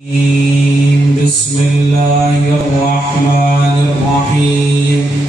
بسم الله الرحمن الرحيم.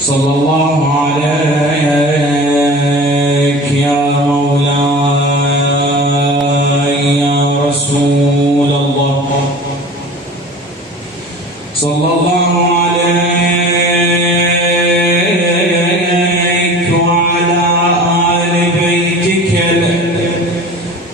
صلى الله عليك يا مولاي يا رسول الله. صلى الله عليك وعلى آل بيتك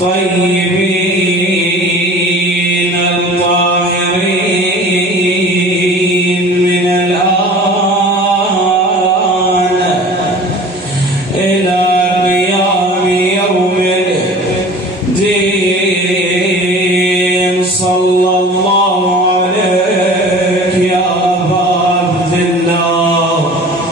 الطيبين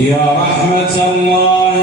يا رحمة الله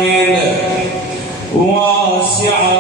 الواسعة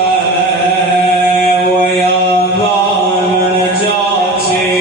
ويا باب نجاتي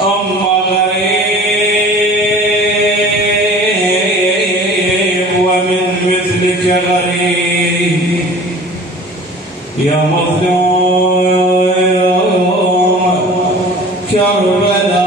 أم غريب ومن مثلك غريب يا مظلوم كربلاء.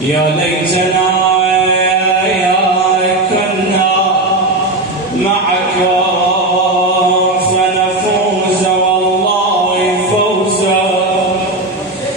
يا ليتنا كنا معك فنفوز والله فوزا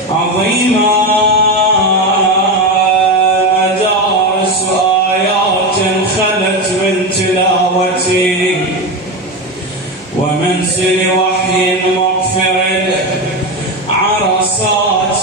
عظيما. مدارس آيات خلت من تلاوتي ومنزل وحي مغفر العرصات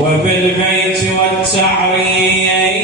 وبالبيت والتعريف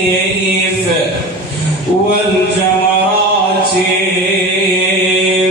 والجمرات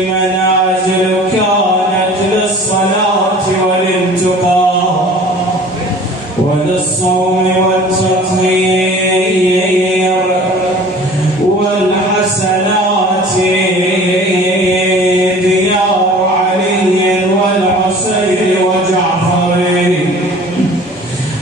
منازل كانت للصلاة والانتقاء وللصوم والتطهير والحسنات. ديار علي والحسين وجعفر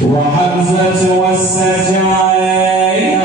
وحمزة والسجايد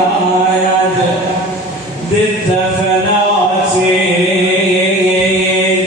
بالدفنات.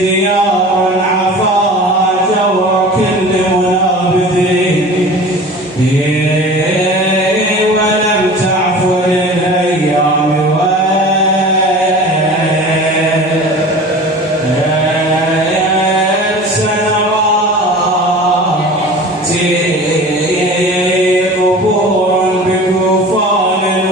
ديار عفاها جور كل منابذ ولم تعفو للأيام والسنوات.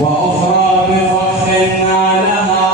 وأخرى بفخ علىها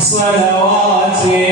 صلواتي.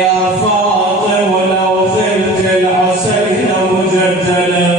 يا فاطم لو خلت الحسين مجدلا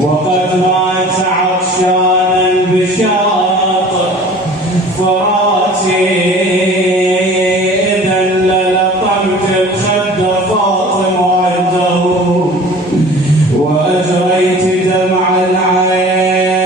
وقد مات عطشانا بشاط فراتي. إذا للطمت الخد فاطم عنده وأجريت دمع العين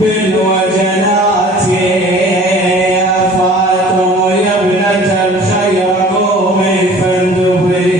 بالوجنات. يا فاطم يا ابنة الخير قومي فاندبي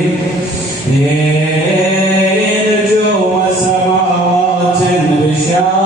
نجوم سماوات بشاطفات.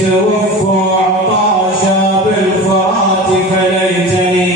توفوا عطاشا بالفرات فليتني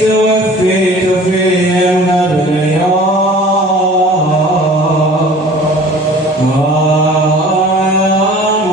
توفيت فيهم قبل يوم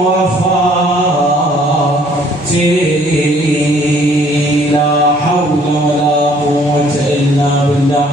وفاتي. لا حول ولا قوة إلا بالله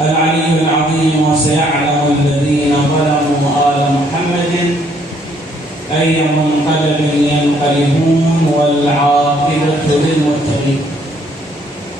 العلي العظيم. وسيعلم الذين ظلموا آل محمد أي منقلب ينقلبون والعاقبة للمتقين.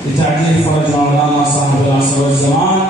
لتعجيل فرج مولانا صاحب العصر والزمان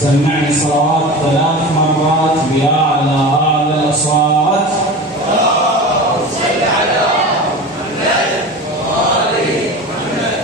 سمعني صلوات 3 مرات بأعلى هذا الأصوات. صل على محمد وآل محمد.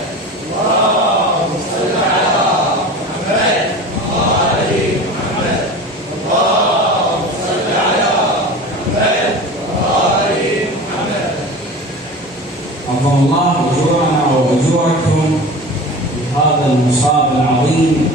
هذا المصاب العظيم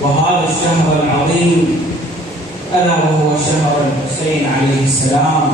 وهذا الشهر العظيم، ألا وهو شهر الحسين عليه السلام،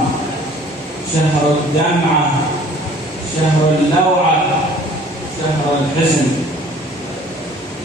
شهر الدمعة، شهر اللوعة، شهر الحزن.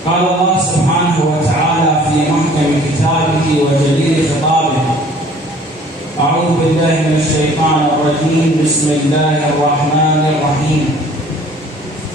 قال الله سبحانه وتعالى في محكم كتابه وجليل خطابه: أعوذ بالله من الشيطان الرجيم، بسم الله الرحمن الرحيم: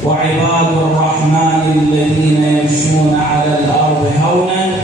وعباد الرحمن الذين يمشون على الأرض هونا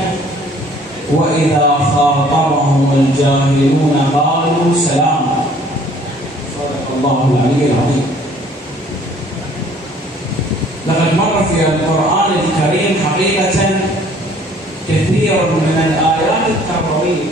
وإذا خاطبهم الجاهلون قالوا سلاما. صدق الله العلي العظيم. لقد مر في القرآن الكريم حقيقة كثير من الآيات التربوية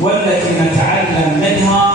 والتي نتعلم منها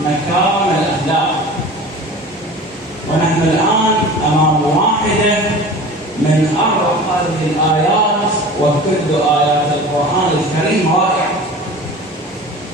مكارم الأخلاق، ونحن الآن أمام واحدة من أروع هذه الآيات، وكل آيات القرآن الكريم رائعة.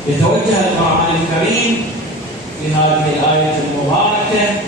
يتوجه القرآن الكريم في هذه الآية المباركة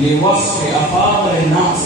لوصف أفاضل الناس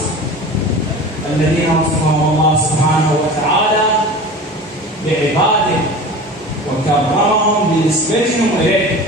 الذين وصفهم الله سبحانه وتعالى بعباده وكرمهم بنسبتهم إليه.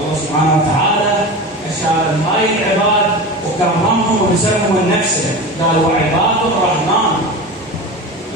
الله سبحانه وتعالى أشار هاي العباد وكرمهم ونسبهم لنفسه، قال: وعباد الرحمن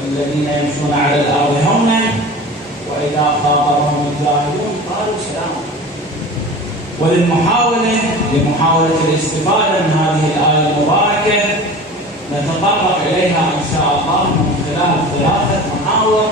الذين يمشون على الأرض هونا وإذا خاطبهم الجاهلون قالوا سلاما. لمحاولة الاستفادة من هذه الآية المباركة نتطرق إليها إن شاء الله من خلال 3 محاور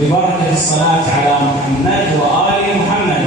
ببركة الصلاة على محمد وآل محمد.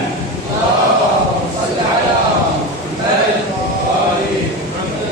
اللهم صل على محمد وآل محمد.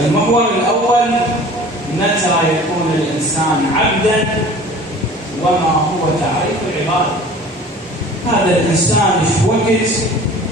المحور الأول: متى يكون الإنسان عبدا وما هو تعريف العبادة؟ هذا الإنسان ايش وقت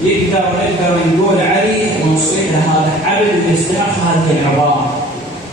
نقدر نقول عليه ونصير هذا عبد يستحق هذه العبارة،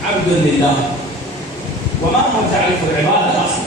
عبد لله؟ وما هو تعريف العبادة أصلا؟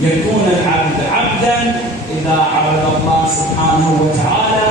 يكون العبد عبدا إذا عبد الله سبحانه وتعالى،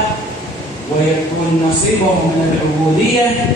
ويكون نصيبه من العبودية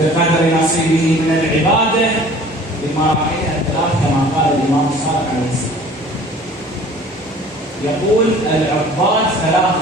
بقدر نصيبه من العبادة بمراحلها الثلاث كما قال الإمام الصادق عليه السلام. يقول: العباد 3: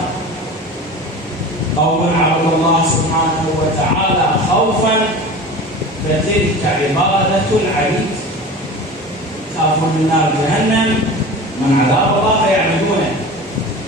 قوم عبد الله سبحانه وتعالى خوفا فتلك عبادة العبيد، خافوا من نار جهنم من عذاب الله فيعبدونه،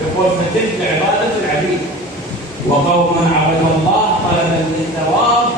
يقول فتلك عبادة العبيد. وقوم عبد الله طلبا للثواب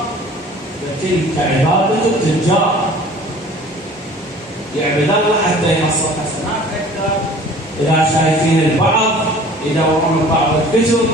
فتلك عبادة التجار، يعبد الله حتى يحصل حسنات أكثر. إذا شايفين البعض يدورون بعض الكتب،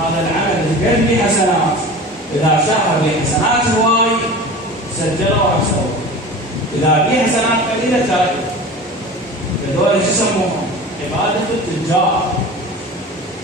هذا العمل بقلبي حسنات، إذا شاف به حسنات هواي سجلوا وحسبوا، إذا به حسنات قليلة تركوا. هذول ايش يسموهم؟ عبادة التجار.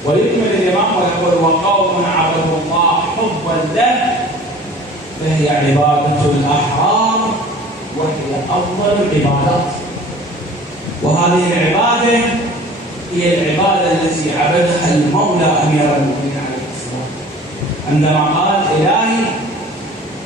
ويكمل الإمام ويقول: وقوم عبدوا الله حبا له فهي عبادة الأحرار وهي أفضل العبادات. وهذه العبادة هي العبادة التي عبدها المولى أمير المؤمنين عليه السلام عندما قال: إلهي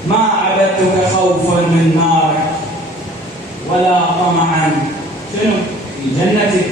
ما عبدتك خوفا من نارك ولا طمعا في جنتك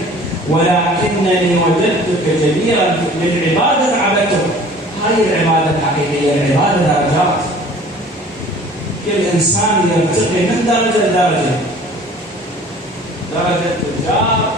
ولكنني وجدتك جديرا بالعبادة عبدتك. هذه العبادة الحقيقية، العبادة درجات، كل إنسان يرتقي من درجة لدرجة، درجة تجار،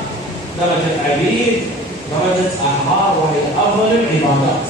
درجة عبيد، درجة أحرار، وهي أفضل العبادات.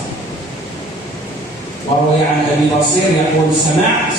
وروي عن أبي بصير يقول: سمعت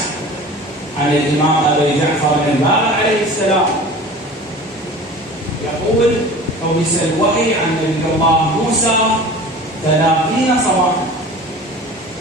عن الإمام أبي جعفر الباقر عليه السلام يقول: حبس الوحي عن نبي الله موسى 30 صباحا.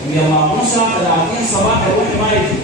نبي الله موسى 30 صباح الوحي ما يجي،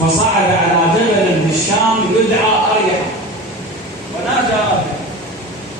فصعد على جبل بالشام يدعى أريح ونادى ربه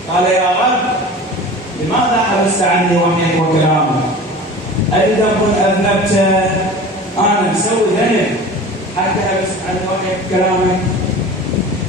قال: يا رب لماذا حبست عني وحيك وكلامك؟ أي ذنب أذنبته؟ أنا مسوي ذنب حتى حبست عني وحيك وكلامك؟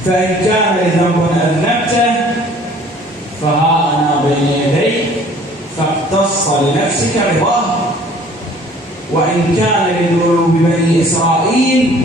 فإن كان لذنب أذنبته فها أنا بين يديك فاقتص لنفسك رضاه، وإن كان لذنوب بني إسرائيل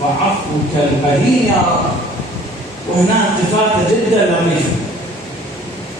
فعفوك القديم يا رب. وهنا التفاتة جدا لطيفة.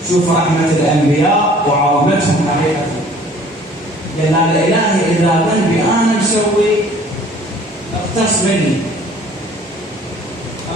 شوف رحمة الأنبياء وعظمتهم حقيقة. قال لا إلهي إذا ذنبي أنا مسوي اقتص مني،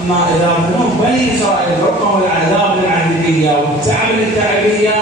أما إذا ذنوب بني إسرائيل ربهم العذاب للعذبية والتعب للتعبية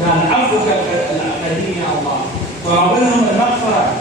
قال عفوك القديم يا الله. طلب لهم المغفرة،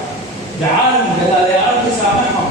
دعاهم قال يا رب سامحهم،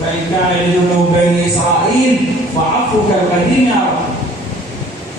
فإن كان لذنوب بني إسرائيل فعفوك القديم يا رب.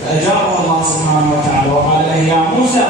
فأجابه الله سبحانه وتعالى وقال له يا موسى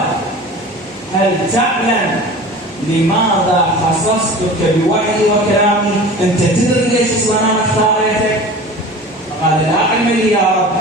هل تعلم لماذا خصصتك بوحي وكلامي؟ أنت تدري ليش أصلا أنا اختاريتك؟ فقال لا علم لي يا رب.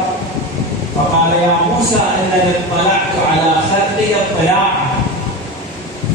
فقال يا موسى إنني اطلعت على خلقي اطلاعا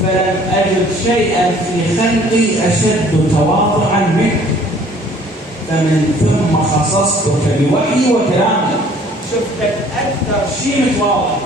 فلم أجد شيئا في خلقي أشد تواضعا منك، فمن ثم خصصتك بوحي وكلامي. شفتك أكثر شيء متواضع،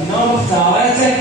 النوم اختاريتك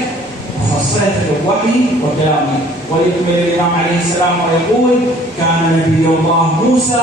وخصيتك بوحي وكلامي. ويكمل الإمام عليه السلام ويقول كان نبي الله موسى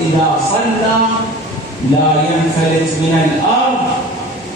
إذا صلى لا ينفلت من الأرض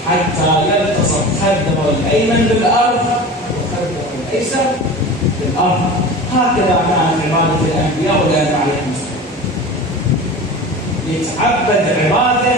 حتى يلتصق خده الأيمن بالأرض وخده الأيسر بالأرض. هكذا كانت عبادة الأنبياء والأئمة عليهم السلام. يتعبد عبادة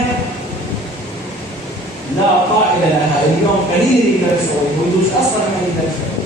لا طائل لها. اليوم قليل يقدر يسوي، ويجوز اصلا ما يقدر يسوي.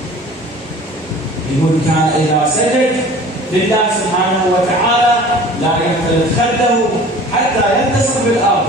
يقول كان اذا سجد لله سبحانه وتعالى لا ينفلت خده حتى يلتصق بالارض.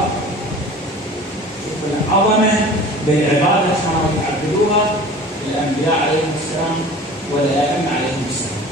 شوف العظمه بالعباده كانوا يعبدوها الانبياء عليهم السلام والائمه عليهم السلام.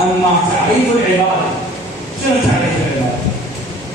اما تعريف العباده، شنو تعريف العباده؟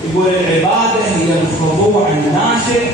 يقول العباده هي الخضوع الناشئ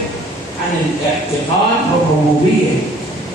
عن الاعتقاد بالربوبيه.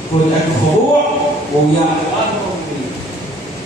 يقول لك خضوع ويا اعتقاد بالربوبيه.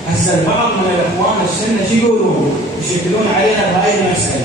هسه البعض من الاخوان السنه شو يقولون؟ يشكلون علينا بهاي المساله.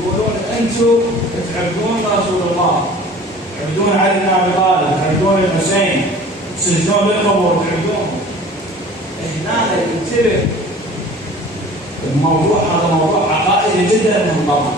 يقولون انتم تعبدون رسول الله، تعبدون علي بن ابي طالب، تعبدون الحسين، تسجدون بالقبور، تعبدون. هنا ننتبه، الموضوع هذا موضوع عقائدي جدا مهم طبعا.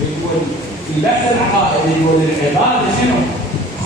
يقول في بحث العقائد يقول العباده شنو؟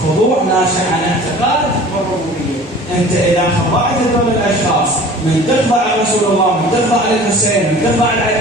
خضوع ناشئ عن اعتقاد بالربوبيه. انت اذا خضعت هذول الاشخاص، من تخضع على رسول الله، من تخضع على الحسين، من تخضع على علي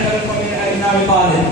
بن ابي طالب،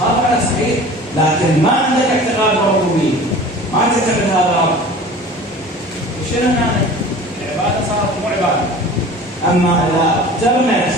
هذا صحيح، لكن ما عندك اعتقاد بالربوبيه، ما تعتقد هذا رب. وشنو هنا؟ العباده صارت مو عباده. اما اذا اقترنت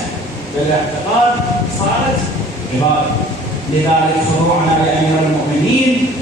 بالاعتقاد صارت عباده. لذلك خضوعنا لامير المؤمنين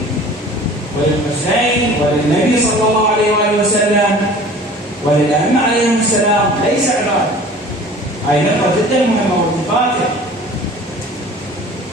وللحسين وللنبي صلى الله عليه واله وسلم وللائمه عليهم السلام ليس عباده. هاي نقطه جدا مهمه والتفاته.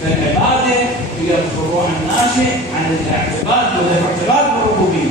فالعباده هي الخضوع الناشئ عن الاعتقاد والاعتقاد بالربوبيه.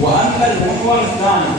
واما المحور الثاني،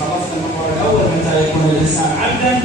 خلصنا المحور الاول متى يكون الانسان عبدا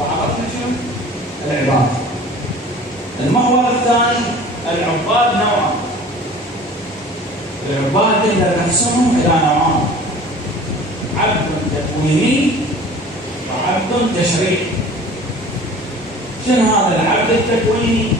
وعرفنا شنو العباده. المحور الثاني العباد نوعان. العباد ينقسمون الى نوعان، عبد تكويني وعبد تشريعي. شنو هذا العبد التكويني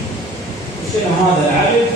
وشنو هذا العبد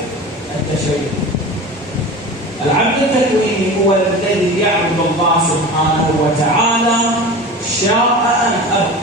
التشريعي؟ العبد التكويني هو الذي يعبد الله سبحانه وتعالى شاء ام ابى،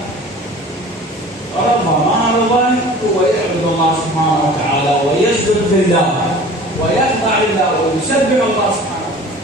رضى ما رضى، هو يعبد الله سبحانه وتعالى ويسجد لله ويخضع لله ويسبح الله سبحانه وتعالى.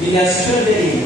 بلا شر دليل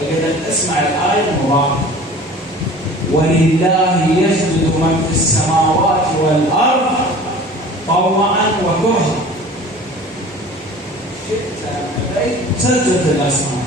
فقد اسمع الآية المباركة ولله يسجد من في السماوات والأرض طوعا وكرها. شئت أم أبيت سجد للأصنام.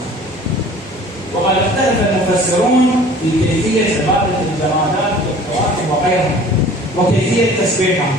وقد اختلف المفسرون في كيفية عبادة الجمادات والكواكب وغيرها وكيفية تسبيحها،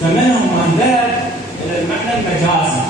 فمنهم من ذهب إلى المعنى المجازي،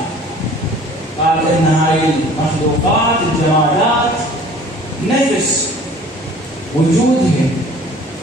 قال إن هذه المخلوقات الجمادات نفس وجودهم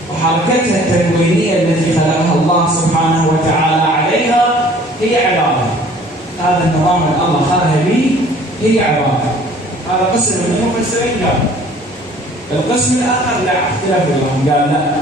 وحركتها التكوينية التي خلقها الله سبحانه وتعالى عليها هي عبادة. هذا النظام اللي الله خلقها به هي عبادة. هذا قسم من المفسرين قال. القسم الآخر لا اختلف لهم، قال لا،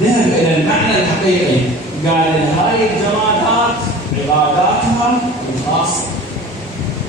ذهب إلى المعنى الحقيقي، قال هاي الجمادات عباداتها الخاصة،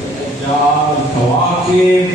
الأشجار، الكواكب،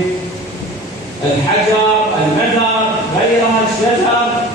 الحجر، المدر، غيرها، الشجر،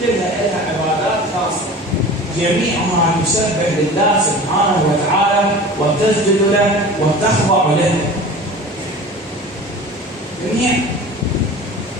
كلها لها عبادات خاصة، جميعها تسبح لله سبحانه وتعالى وتسجد له وتخضع له، جميع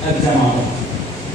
الجمادات.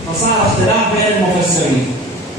فصار اختلاف بين المفسرين،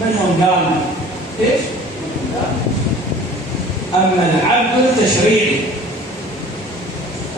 منهم قال ايش؟ اما العبد التشريعي،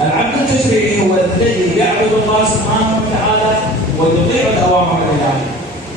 العبد التشريعي هو الذي يعبد الله سبحانه وتعالى ويطيع الاوامر الالهيه،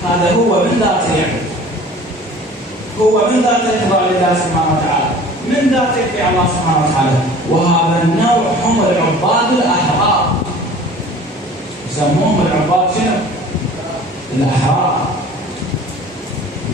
هذا هو من ذاته يعبد، هو من ذاته يخضع لله سبحانه وتعالى، من ذاته يطيع الله سبحانه وتعالى. وهذا النوع هم العباد الاحرار، يسموهم العباد شنو؟ الأحرار،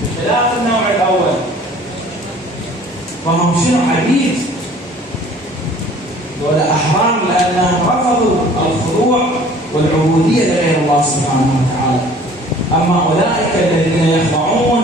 بخلاف النوع الأول فهم شنو؟ عبيد. دول أحرار لأنهم رفضوا الخضوع والعبودية لغير الله سبحانه وتعالى. أما أولئك الذين يخضعون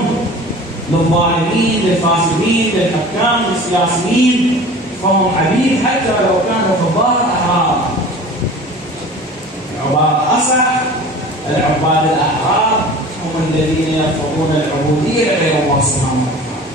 للظالمين، للفاسدين، للحكام، للسياسيين، فهم عبيد حتى لو كانوا في الظاهر أحرار. عبارة أصح، العباد الأحرار هم الذين يرفضون العبودية لغير الله سبحانه وتعالى،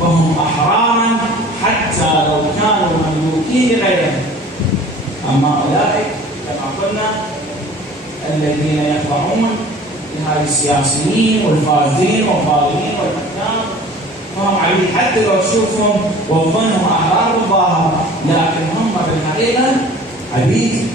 فهم أحرارا حتى لو كانوا مملوكين لغيرهم. أما أولئك كما قلنا الذين يخضعون لهذه السياسيين والفاسدين والظالمين والحكام فهم عبيد، حتى لو تشوفهم وظنهم أحرار بالظاهر لكن هم بالحقيقة عبيد،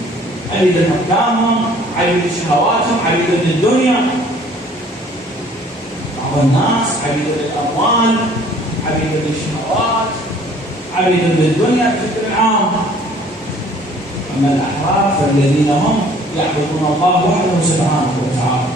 عبيد لحكامهم، عبيد لشهواتهم، عبيد للدنيا. بعض الناس عبيد للأموال، عبيد للشهوات، عبيد للدنيا بشكل عام. أما الأحرار فالذين هم يعبدون الله وحده سبحانه وتعالى،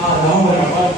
هذا هم العباد.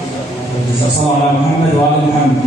صلى الله على محمد وآل محمد.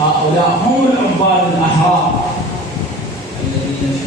هؤلاء هم العباد الأحرار الذين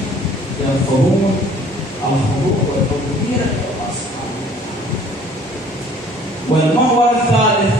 يرفضون الخضوع والعبودية لله سبحانه وتعالى. والمحور الثالث: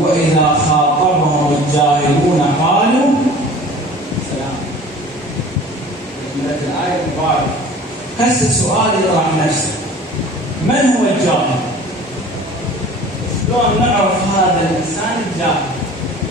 وإذا خاطبهم الجاهلون قالوا سلام. الآية المباركة هسه السؤال يطرح نفسه: من هو الجاهل؟ شلون نعرف هذا الإنسان الجاهل؟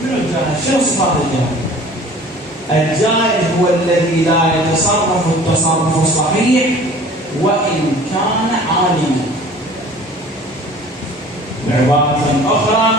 من الجاهل؟ شنو صفات الجاهل؟ الجاهل هو الذي لا يتصرف التصرف الصحيح وإن كان عالما. بعبارة أخرى: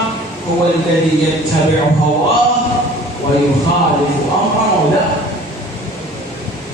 هو الذي يتبع هواه ويخالف أمر مولاه.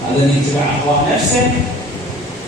هذا اللي يتبع أهواء نفسه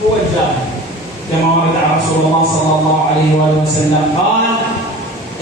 هو الجاهل، كما ورد عن رسول الله صلى الله عليه وآله وسلم قال: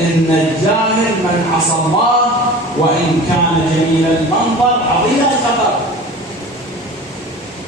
إن الجاهل من عصى الله وإن كان جميل المنظر عظيم الخطر.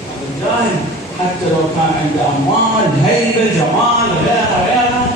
هذا الجاهل حتى لو كان عنده أموال، هيبة، جمال، غيرها،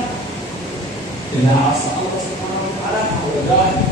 إذا عصى الله سبحانه وتعالى فهو جاهل.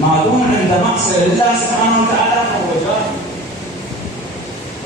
ما دون عنده معصية لله سبحانه وتعالى فهو جاهل.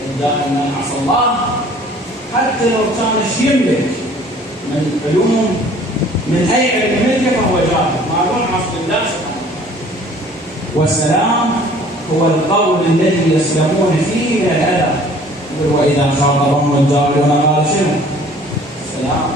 الجاهل من عصى الله حتى لو كان يملك من علوم، من أي علم ملكه فهو جاهل، ما دون عصى الله سبحانه وتعالى. والسلام هو القول الذي يسلمون فيه من الأذى. وإذا خاطبهم الجاهلون قالوا شنو؟ سلام.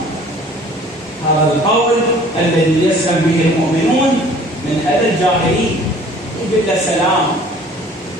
هذا القول الذي يسلم به المؤمنون من أذى الجاهلين، يجب له سلام.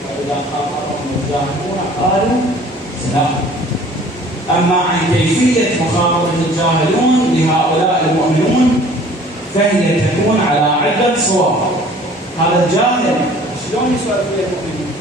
وإذا خاطبهم الجاهلون قالوا سلام. أما عن كيفية مخاطبة الجاهلون لهؤلاء المؤمنون فهي تكون على عدة صور. هذا الجاهل شلون يسولف ويا المؤمنين؟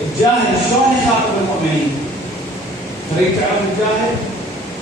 الجاهل شلون يخاطب المؤمنين؟ تريد تعرف الجاهل؟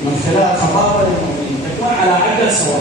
من خلال خطابة للمؤمنين تكون على عدة صور،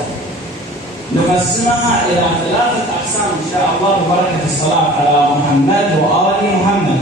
نقسمها إلى 3 أقسام إن شاء الله ببركة الصلاة على محمد وآل محمد.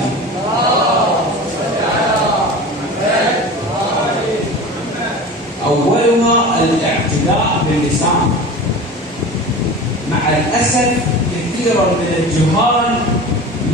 أولها الاعتداء باللسان. مع الأسف كثيرا من الجهال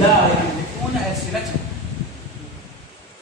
لا يملكون ألسنتهم،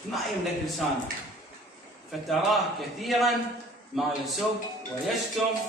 ما يملك لسانه، فتراه كثيرا ما يسب ويشتم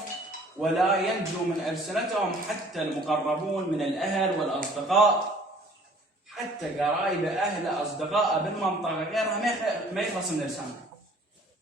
ولا ينجو من ألسنتهم، حتى المقربون من الأهل والأصدقاء، حتى قرايب أهله أصدقائه بالمنطقة غيرها ما يخلص من لسانه.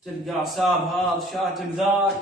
تلقى ساب هذا شاتم ذاك،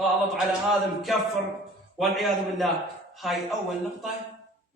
غالط على هذا، مكفر والعياذ بالله. هاي أول نقطة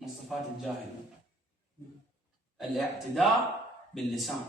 من صفات الجاهل، الاعتداء باللسان.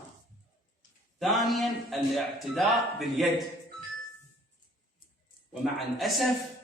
ثانيا الاعتداء باليد، ومع الأسف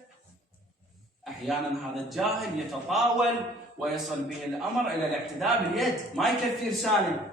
أحيانا هذا الجاهل يتطاول ويصل به الأمر إلى الاعتداء باليد، ما يكفي لسانه،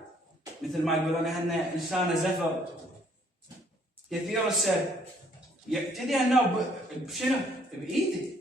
مثل ما يقولون أن لسانه زفر كثير السب، يعتدي أنه بشنو؟ بإيده،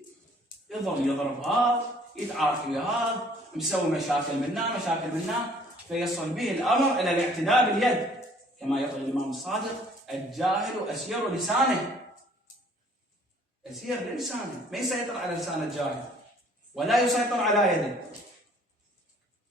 يظل يضرب هذا، يتعارك ويا هذا، مسوي مشاكل منا فيصل به الأمر إلى الاعتداء باليد، كما يقول الإمام الصادق: الجاهل أسير لسانه. أسير لسانه، ما يسيطر على لسان الجاهل ولا يسيطر على يده.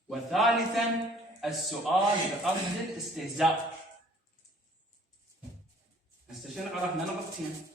وثالثا السؤال بقصد الاستهزاء. هسه شنو عرفنا؟ نقطتين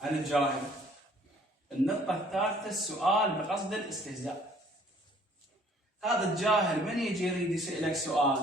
عن الجاهل. النقطة الثالثة السؤال بقصد الاستهزاء. هذا الجاهل من يجي يريد يسألك سؤال،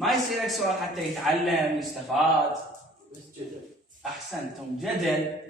ما يسألك سؤال حتى يتعلم يستفاد، أحسنتم، جدل،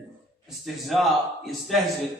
استهزاء، يستهزئ.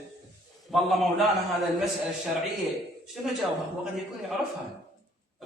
والله مولانا هذا المسألة الشرعية شنو جاوبها؟ هو قد يكون يعرفها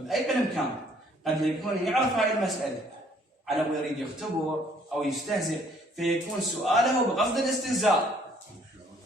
بأي علم كان، قد يكون يعرف هاي المسألة على ما يريد يختبر أو يستهزئ، فيكون سؤاله بقصد الاستهزاء،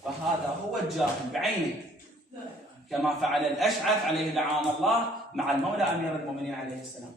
فهذا هو الجاهل بعينه، كما فعل الأشعث عليه لعان الله مع المولى أمير المؤمنين عليه السلام،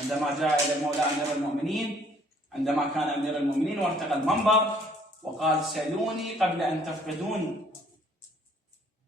عندما جاء إلى المولى أمير المؤمنين عندما كان أمير المؤمنين وارتقى المنبر وقال: سلوني قبل أن تفقدوني.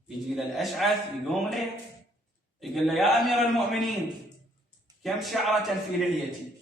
يجي إلى الأشعث يقوم له يقول له: يا أمير المؤمنين، كم شعرة في لحيتي؟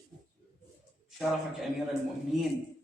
شرفك أمير المؤمنين،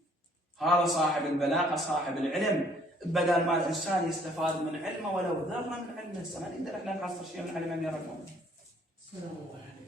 هذا صاحب البلاغة صاحب العلم، بدل ما الإنسان يستفاد من علمه ولو ذرة من علمه، ما نقدر احنا نحصل شيء من علم أمير المؤمنين.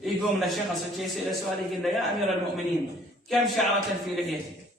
يقوم له شخص يسأل سؤال يقول له: يا أمير المؤمنين، كم شعرة في لحيتك؟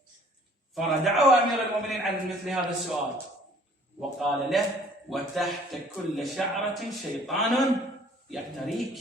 فردعه أمير المؤمنين عن مثل هذا السؤال وقال له: وتحت كل شعرة شيطان يعتريك.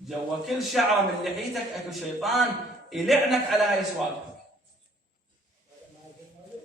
جوا كل شعرة من لحيتك اكو شيطان يلعنك على هاي سوالفك.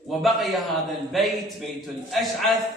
وبقي هذا البيت بيت الأشعث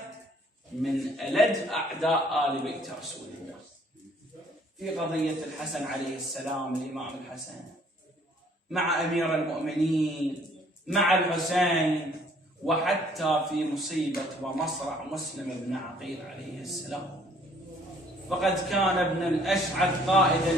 من ألد أعداء آل بيت رسول الله في قضية الحسن عليه السلام، الإمام الحسن مع أمير المؤمنين مع الحسين، وحتى في مصيبة ومصرع مسلم بن عقيل عليه السلام. فقد كان ابن الأشعث قائدا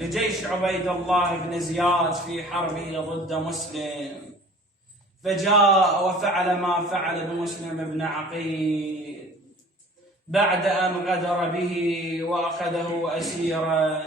لجيش عبيد الله بن زياد في حربه ضد مسلم، فجاء وفعل ما فعل بمسلم بن عقيل بعد أن غدر به وأخذه أسيرا،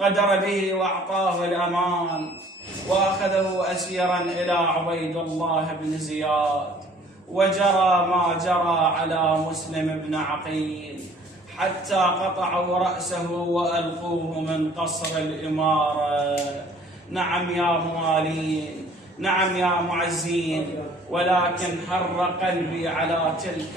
غدر به وأعطاه الأمان وأخذه أسيرا إلى عبيد الله بن زياد، وجرى ما جرى على مسلم بن عقيل حتى قطعوا رأسه وألقوه من قصر الإمارة. نعم يا موالين، نعم يا معزين، ولكن حر قلبي على تلك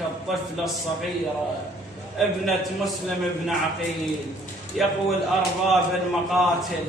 الطفلة الصغيرة ابنة مسلم بن عقيل. يقول أرباب المقاتل: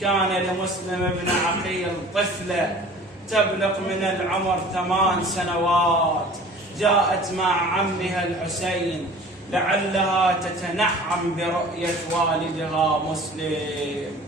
كان لمسلم بن عقيل طفلة تبلغ من العمر 8 سنوات، جاءت مع عمها الحسين لعلها تتنعم برؤية والدها مسلم.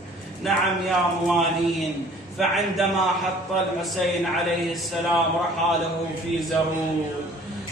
نعم يا موالين، فعندما حط الحسين عليه السلام رحاله في زرود،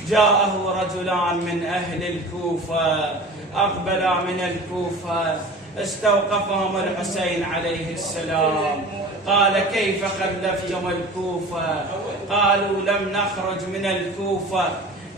جاءه رجلان من أهل الكوفة، أقبلا من الكوفة، استوقفهم الحسين عليه السلام، قال: كيف خلفتم الكوفة؟ قالوا: لم نخرج من الكوفة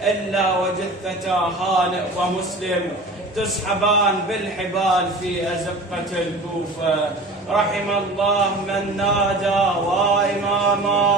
إلا وجثتا هانئ ومسلم تسحبان بالحبال في أزقة الكوفة. رحم الله من نادى وإماما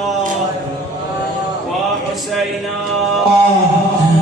وحسينا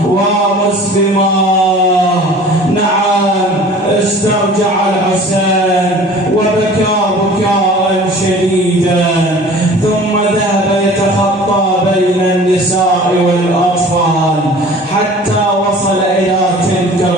ومسلما. نعم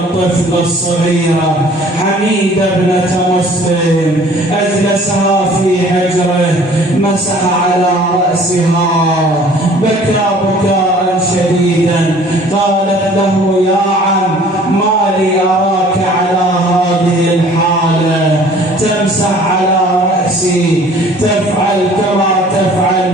الطفل الصغيرة حميدة ابنة مسلم، أجلسها في حجره، مسح على رأسها، بكى بكاء شديدا. قالت له: يا عم، ما لي أراك على هذه الحالة، تمسح على رأسي، تفعل كما تفعل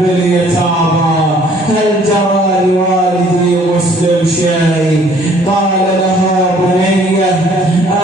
باليتامى، هل جرى لوالدي مسلم شيء؟ قال لها: بنية،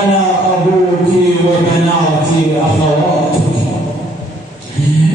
أنا أبوك وبناتي أخواتك.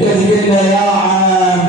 قلت له: يا عم،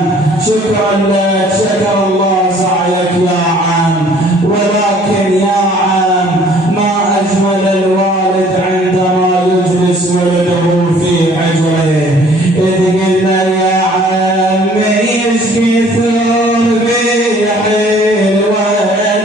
شكرا لك، شكر الله سعيك يا عم، ولكن يا عم، ما أجمل الوالد عندما يجلس ولده في حجره. إذ قلنا: يا عم، يشكي ثوبي حلوة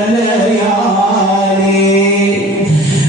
الليالي،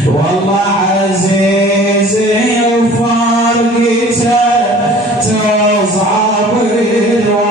والله عزيزي وفارقته تصعب الوالي.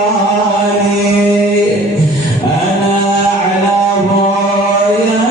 أنا على ابويا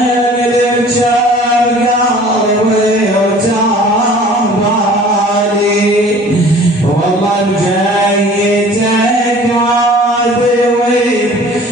الجار قلبي وتعبالي، والله بجيتك عادي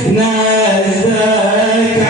ونجدك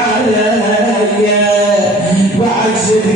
علي. بعد شد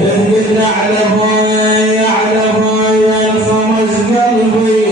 قلنا على ابويا، على ابويا انخمس قلبي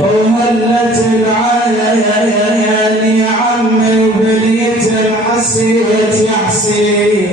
وهلت العين يا عمي، وبليت الحسيت يا حسين.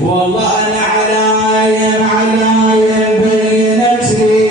والله انا على عين بينت لي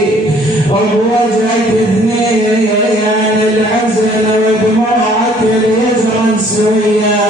وبوجهك اثنين الحزن ودموعك اليجرن سويا،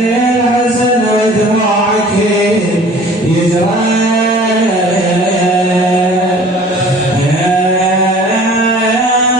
الحزن ودموعك يجرن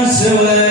سويا.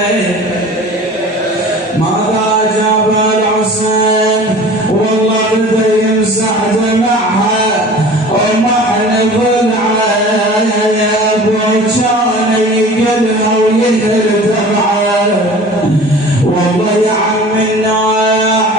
ماذا جاب الحسين؟ والله بده يمسح دمعها ومحن ضلعها، يا ابو كان يقلها ويهل دمعها. والله يا عم الناح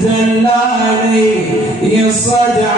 دلاني يصدع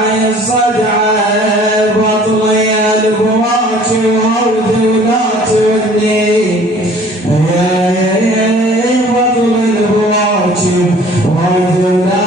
بطلي البواكي وهود ولا تولي، بطل البواكي وهود ولا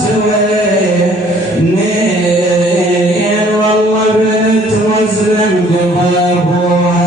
تولي. والله بنت مسلم قبابها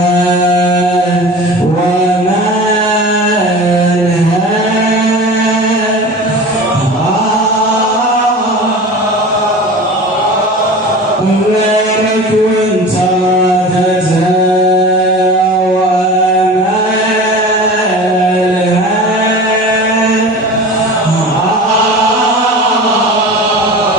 غيرك وانت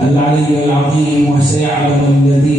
العلي العظيم. وسيعلم الذين